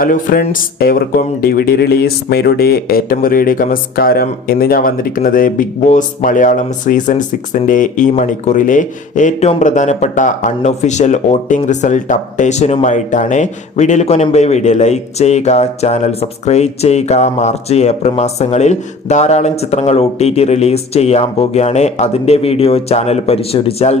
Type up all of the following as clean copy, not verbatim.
Hello friends, ഏവർക്കും DVD release മേരുടെ ഏറ്റവും പുതിയ നമസ്കാരം. ഇന്ന് ഞാൻ വന്നിരിക്കുന്നത് ബിഗ് ബോസ് മലയാളം സീസൺ 6ന്റെ ഈ മണിക്കൂറിലെ ഏറ്റവും പ്രധാനപ്പെട്ട അൺഒഫീഷ്യൽ വോട്ടിംഗ് റിസൾട്ട് അപ്ഡേഷനുമായിട്ടാണ്. വീഡിയോയിൽ കൊനുമ്പ് വീഡിയോ ലൈക്ക് ചെയ്യുക, ചാനൽ സബ്സ്ക്രൈബ് ചെയ്യുക. മാർച്ച് ഏപ്രിൽ മാസങ്ങളിൽ ധാരാളം ചിത്രങ്ങൾ OTT റിലീസ് ചെയ്യാൻ പോവുകയാണ്. അതിൻ്റെ വീഡിയോ ചാനൽ പരിശോധിച്ചാൽ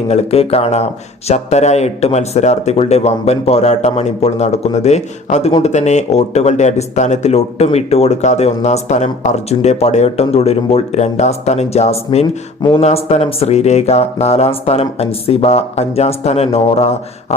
നിങ്ങൾക്ക് കാണാം. ശക്തരായ 8 മത്സരാർത്ഥികളുടെ വമ്പൻ പോരാട്ടമാണ് ഇപ്പോൾ നടക്കുന്നത്. അതുകൊണ്ട് തന്നെ വോട്ടുകളുടെ അടിസ്ഥാനത്തിൽ ഒട്ടും വിട്ടുകൊടുക്കാതെ 1ാം സ്ഥാനം അർജുന്റെ പടയോട്ടം തുടരുമ്പോൾ 2ാം സ്ഥാനം ജാസ്മിൻ, 3ാം സ്ഥാനം ശ്രീരേഖ, 4ാം സ്ഥാനം അൻസിബ, 5ാം സ്ഥാനം നോറ,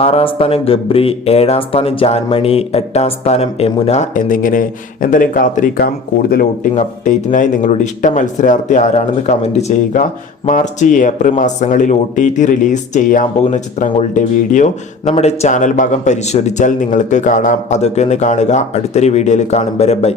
6ാം സ്ഥാനം ഗബ്രി, 7ാം സ്ഥാനം ജാൻമണി, 8ാം സ്ഥാനം യമുന എന്നിങ്ങനെ. എന്തായാലും കാത്തിരിക്കാം. കൂടുതൽ വോട്ടിംഗ് അപ്ഡേറ്റിനായി നിങ്ങളുടെ ഇഷ്ട മത്സരാർത്ഥി ആരാണെന്ന് കമന്റ് ചെയ്യുക. മാർച്ച് ഏപ്രിൽ മാസങ്ങളിൽ OTT റിലീസ് ചെയ്യാൻ പോകുന്ന ചിത്രങ്ങളുടെ വീഡിയോ നമ്മുടെ ചാനൽ ഭാഗം പരിശോധിച്ചാൽ നിങ്ങൾക്ക് കാണാം. അതൊക്കെ ഒന്ന് കാണുക. അടുത്തൊരു വീഡിയോയിൽ കാണും വരെ ബൈ.